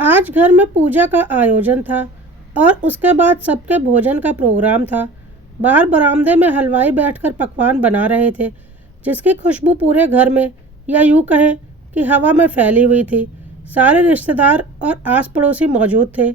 आज घर में पूजा का आयोजन था और उसके बाद सबके भोजन का प्रोग्राम था। बाहर बरामदे में हलवाई बैठकर पकवान बना रहे थे, जिसकी खुशबू पूरे घर में या यूं कहें कि हवा में फैली हुई थी। सारे रिश्तेदार और आस पड़ोसी मौजूद थे,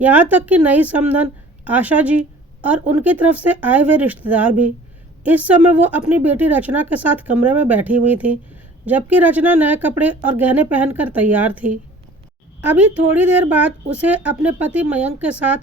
यहाँ तक कि नई समधन आशा जी और उनकी तरफ से आए हुए रिश्तेदार भी। इस समय वो अपनी बेटी रचना के साथ कमरे में बैठी हुई थी, जबकि रचना नए कपड़े और गहने पहनकर तैयार थी। अभी थोड़ी देर बाद उसे अपने पति मयंक के साथ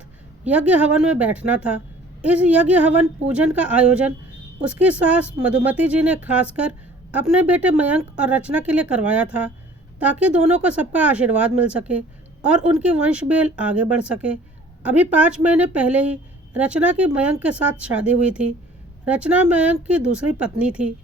यज्ञ हवन में बैठना था। इस यज्ञ हवन पूजन का आयोजन उसकी सास मधुमती जी ने खासकर अपने बेटे मयंक और रचना के लिए करवाया था, ताकि दोनों को सबका आशीर्वाद मिल सके और उनकी वंश बेल आगे बढ़ सके। अभी 5 महीने पहले ही रचना की मयंक के साथ शादी हुई थी। रचना मयंक की दूसरी पत्नी थी।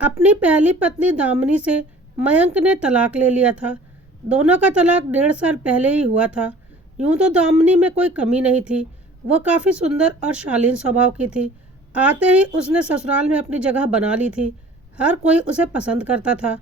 अपनी पहली पत्नी दामिनी से मयंक ने तलाक ले लिया था। दोनों का तलाक 1.5 साल पहले ही हुआ था। यूं तो दामिनी में कोई कमी नहीं थी, वो काफ़ी सुंदर और शालीन स्वभाव की थी। आते ही उसने ससुराल में अपनी जगह बना ली थी। हर कोई उसे पसंद करता था।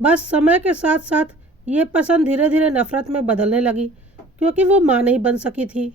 बस समय के साथ साथ ये पसंद धीरे धीरे नफरत में बदलने लगी, क्योंकि वो माँ नहीं बन सकी थी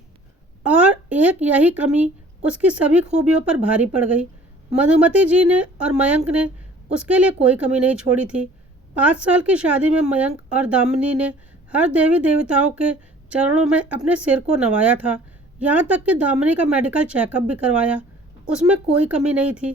और एक यही कमी उसकी सभी खूबियों पर भारी पड़ गई। मधुमती जी ने और मयंक ने उसके लिए कोई कमी नहीं छोड़ी थी। 5 साल की शादी में मयंक और दामिनी ने हर देवी देवताओं के चरणों में अपने सिर को नवाया था। यहाँ तक कि दामिनी का मेडिकल चेकअप भी करवाया। उसमें कोई कमी नहीं थी,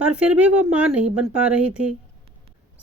पर फिर भी वो माँ नहीं बन पा रही थी।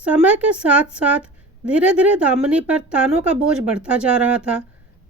समय के साथ साथ धीरे धीरे दामिनी पर तानों का बोझ बढ़ता जा रहा था।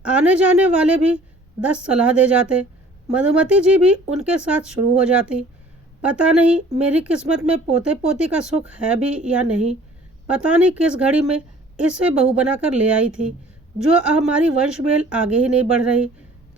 आने जाने वाले भी 10 सलाह दे जाते। मधुमती जी भी उनके साथ शुरू हो जाती। पता नहीं मेरी किस्मत में पोते पोती का सुख है भी या नहीं। पता नहीं किस घड़ी में इससे बहू बनाकर ले आई थी, जो हमारी वंश बेल आगे ही नहीं बढ़ रही।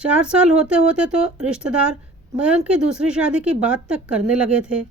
4 साल होते होते तो रिश्तेदार मयंक की दूसरी शादी की बात तक करने लगे थे।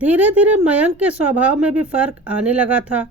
धीरे धीरे मयंक के स्वभाव में भी फर्क आने लगा था,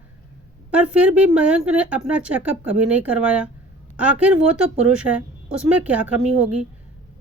पर फिर भी मयंक ने अपना चेकअप कभी नहीं करवाया। आखिर वो तो पुरुष है, उसमें क्या कमी होगी।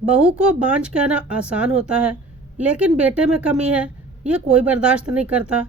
बहू को बांझ कहना आसान होता है, लेकिन बेटे में कमी है ये कोई बर्दाश्त नहीं करता।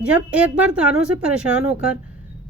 जब एक बार तानों से परेशान होकर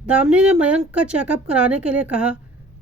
दामिनी ने मयंक का चेकअप कराने के लिए कहा,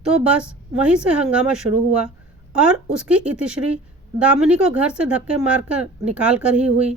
तो बस वहीं से हंगामा शुरू हुआ और उसकी इतिश्री दामिनी को घर से धक्के मारकर निकाल कर ही हुई।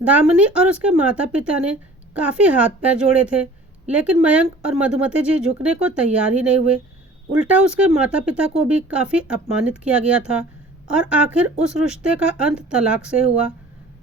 दामिनी और उसके माता पिता ने काफ़ी हाथ पैर जोड़े थे, लेकिन मयंक और मधुमती जी झुकने को तैयार ही नहीं हुए। उल्टा उसके माता पिता को भी काफ़ी अपमानित किया गया था और आखिर उस रिश्ते का अंत तलाक से हुआ।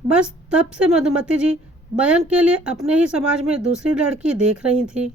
बस तब से मधुमती जी मयंक के लिए अपने ही समाज में दूसरी लड़की देख रही थी।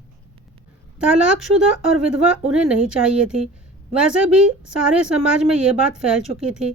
तलाकशुदा और विधवा उन्हें नहीं चाहिए थी। वैसे भी सारे समाज में ये बात फैल चुकी थी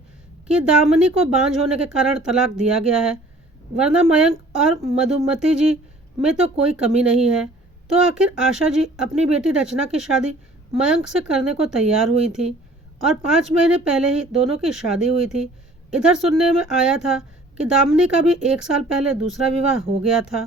कि दामिनी को बांझ होने के कारण तलाक दिया गया है, वरना मयंक और मधुमती जी में तो कोई कमी नहीं है। तो आखिर आशा जी अपनी बेटी रचना की शादी मयंक से करने को तैयार हुई थी और 5 महीने पहले ही दोनों की शादी हुई थी। इधर सुनने में आया था कि दामिनी का भी 1 साल पहले दूसरा विवाह हो गया था।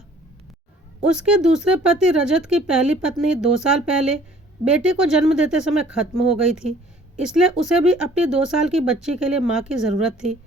उसके दूसरे पति रजत की पहली पत्नी 2 साल पहले बेटी को जन्म देते समय खत्म हो गई थी, इसलिए उसे भी अपनी 2 साल की बच्ची के लिए माँ की ज़रूरत थी।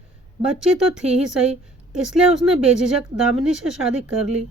बच्ची तो थी ही सही, इसलिए उसने बेझिझक दामिनी से शादी कर ली।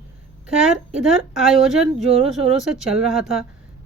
खैर, इधर आयोजन जोरों शोरों से चल रहा था।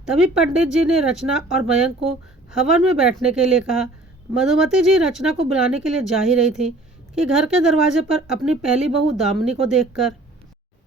तभी पंडित जी ने रचना और मयंक को हवन में बैठने के लिए कहा। मधुमती जी रचना को बुलाने के लिए जा ही रही थी कि घर के दरवाजे पर अपनी पहली बहू दामिनी को देखकर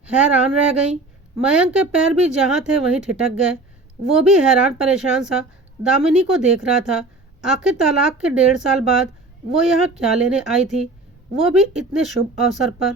हैरान रह गई। मयंक के पैर भी जहाँ थे वहीं ठिठक गए। वो भी हैरान परेशान सा दामिनी को देख रहा था। आखिर तलाक के 1.5 साल बाद वो यहाँ क्या लेने आई थी, वो भी इतने शुभ अवसर पर,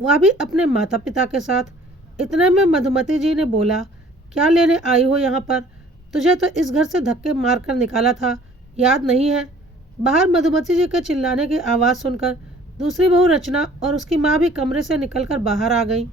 वह भी अपने माता पिता के साथ। इतने में मधुमती जी ने बोला, क्या लेने आई हो यहाँ पर? तुझे तो इस घर से धक्के मारकर निकाला था, याद नहीं है? बाहर मधुमती जी के चिल्लाने की आवाज़ सुनकर दूसरी बहू रचना और उसकी माँ भी कमरे से निकलकर बाहर आ गई।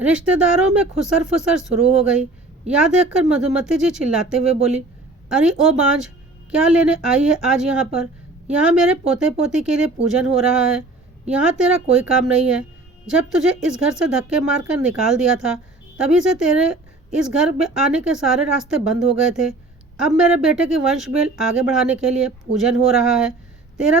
रिश्तेदारों में खुसर फुसर शुरू हो गई। यह देखकर मधुमती जी चिल्लाते हुए बोली, अरे ओ बांझ, क्या लेने आई है आज यहाँ पर? यहाँ मेरे पोते पोती के लिए पूजन हो रहा है, यहाँ तेरा कोई काम नहीं है। जब तुझे इस घर से धक्के मारकर निकाल दिया था, तभी से तेरे इस घर में आने के सारे रास्ते बंद हो गए थे। अब मेरे बेटे की वंश बेल आगे बढ़ाने के लिए पूजन हो रहा है। तेरा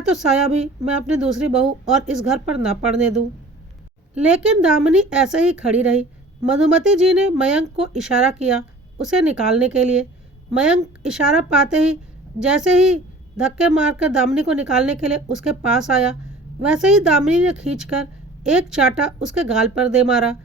तो साया भी मैं अपनी दूसरी बहू और इस घर पर ना पड़ने दूँ। लेकिन दामिनी ऐसे ही खड़ी रही। मधुमती जी ने मयंक को इशारा किया उसे निकालने के लिए। मयंक इशारा पाते ही जैसे ही धक्के मारकर दामिनी को निकालने के लिए उसके पास आया, वैसे ही दामिनी ने खींचकर एक चाटा उसके गाल पर दे मारा।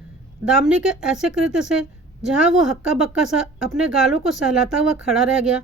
दामिनी के ऐसे कृत्य से जहां वो हक्का बक्का सा अपने गालों को सहलाता हुआ खड़ा रह गया,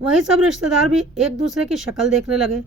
वहीं सब रिश्तेदार भी एक दूसरे की शक्ल देखने लगे।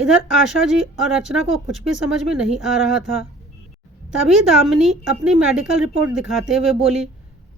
इधर आशा जी और रचना को कुछ भी समझ में नहीं आ रहा था। तभी दामिनी अपनी मेडिकल रिपोर्ट दिखाते हुए बोली,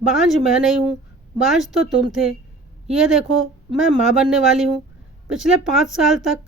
बांझ मैं नहीं हूँ, बांझ तो तुम थे। ये देखो, मैं माँ बनने वाली हूँ। पिछले 5 साल तक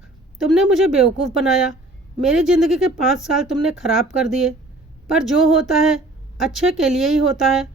तुमने मुझे बेवकूफ़ बनाया, मेरी ज़िंदगी के 5 साल तुमने ख़राब कर दिए। पर जो होता है अच्छे के लिए ही होता है।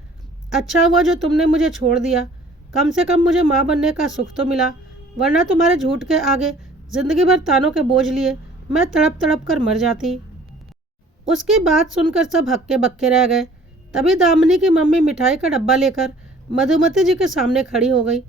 अच्छा हुआ जो तुमने मुझे छोड़ दिया, कम से कम मुझे माँ बनने का सुख तो मिला, वरना तुम्हारे झूठ के आगे ज़िंदगी भर तानों के बोझ लिए मैं तड़प तड़प कर मर जाती। उसकी बात सुनकर सब हक्के बक्के रह गए। तभी दामिनी की मम्मी मिठाई का डब्बा लेकर मधुमती जी के सामने खड़ी हो गई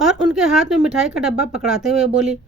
और उनके हाथ में मिठाई का डब्बा पकड़ाते हुए बोली,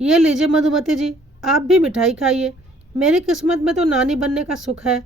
ये लीजिए मधुमती जी, आप भी मिठाई खाइए। मेरी किस्मत में तो नानी बनने का सुख है,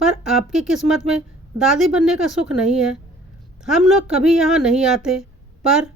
पर आपकी किस्मत में दादी बनने का सुख नहीं है। हम लोग कभी यहाँ नहीं आते, पर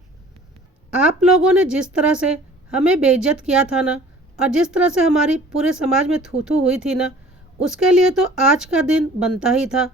आप लोगों ने जिस तरह से हमें बेइज्जत किया था ना, और जिस तरह से हमारी पूरे समाज में थू थू हुई थी ना, उसके लिए तो आज का दिन बनता ही था।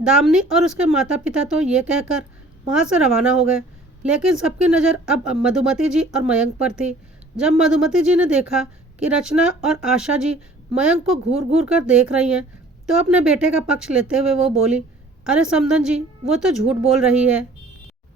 दामिनी और उसके माता पिता तो ये कहकर वहाँ से रवाना हो गए, लेकिन सबकी नज़र अब मधुमती जी और मयंक पर थी। जब मधुमती जी ने देखा कि रचना और आशा जी मयंक को घूर घूर कर देख रही हैं, तो अपने बेटे का पक्ष लेते हुए वो बोली, अरे समधन जी, वो तो झूठ बोल रही है।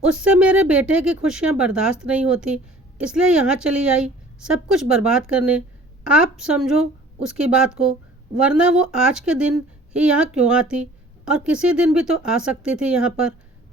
उससे मेरे बेटे की खुशियाँ बर्दाश्त नहीं होती, इसलिए यहाँ चली आई सब कुछ बर्बाद करने। आप समझो उसकी बात को, वरना वो आज के दिन ही यहाँ क्यों आती, और किसी दिन भी तो आ सकती थी यहाँ पर।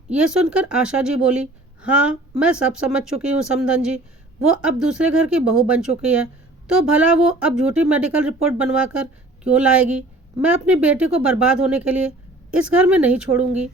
ये सुनकर आशा जी बोली, हाँ मैं सब समझ चुकी हूँ समधन जी, वो अब दूसरे घर की बहू बन चुकी है, तो भला वो अब झूठी मेडिकल रिपोर्ट बनवा कर क्यों लाएगी। मैं अपनी बेटी को बर्बाद होने के लिए इस घर में नहीं छोड़ूंगी।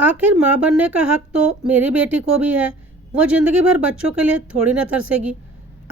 आखिर माँ बनने का हक तो मेरी बेटी को भी है, वो जिंदगी भर बच्चों के लिए थोड़ी न तरसेगी।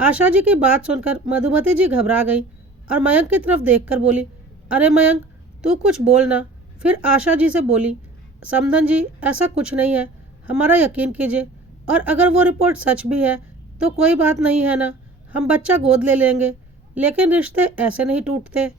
आशा जी की बात सुनकर मधुमती जी घबरा गई और मयंक की तरफ देखकर बोली, अरे मयंक, तू कुछ बोलना। फिर आशा जी से बोली, समधन जी ऐसा कुछ नहीं है, हमारा यकीन कीजिए, और अगर वो रिपोर्ट सच भी है तो कोई बात नहीं है ना, हम बच्चा गोद ले लेंगे, लेकिन रिश्ते ऐसे नहीं टूटते।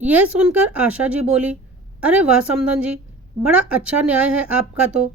ये सुनकर आशा जी बोली, अरे वाह समधन जी, बड़ा अच्छा न्याय है आपका। तो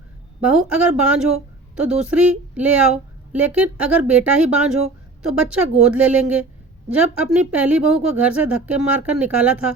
बहू अगर बांझ हो तो दूसरी ले आओ, लेकिन अगर बेटा ही बांझ हो तो बच्चा गोद ले लेंगे। जब अपनी पहली बहू को घर से धक्के मारकर निकाला था,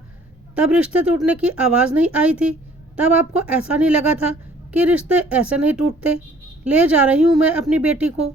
तब रिश्ते टूटने की आवाज़ नहीं आई थी? तब आपको ऐसा नहीं लगा था कि रिश्ते ऐसे नहीं टूटते? ले जा रही हूँ मैं अपनी बेटी को,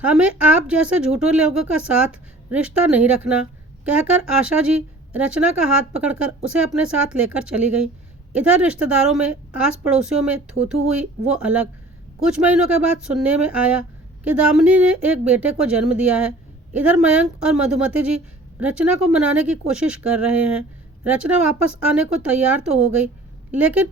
हमें आप जैसे झूठे लोगों का साथ रिश्ता नहीं रखना, कहकर आशा जी रचना का हाथ पकड़कर उसे अपने साथ लेकर चली गई। इधर रिश्तेदारों में, आस पड़ोसियों में थू थू हुई वो अलग। कुछ महीनों के बाद सुनने में आया कि दामिनी ने एक बेटे को जन्म दिया है। इधर मयंक और मधुमती जी रचना को मनाने की कोशिश कर रहे हैं। रचना वापस आने को तैयार तो हो गई, लेकिन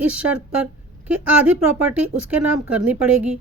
इस शर्त पर कि आधी प्रॉपर्टी उसके नाम करनी पड़ेगी।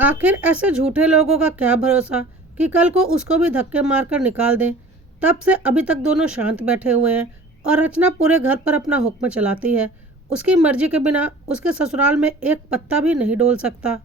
आखिर ऐसे झूठे लोगों का क्या भरोसा कि कल को उसको भी धक्के मारकर निकाल दें। तब से अभी तक दोनों शांत बैठे हुए हैं और रचना पूरे घर पर अपना हुक्म चलाती है। उसकी मर्जी के बिना उसके ससुराल में एक पत्ता भी नहीं डोल सकता।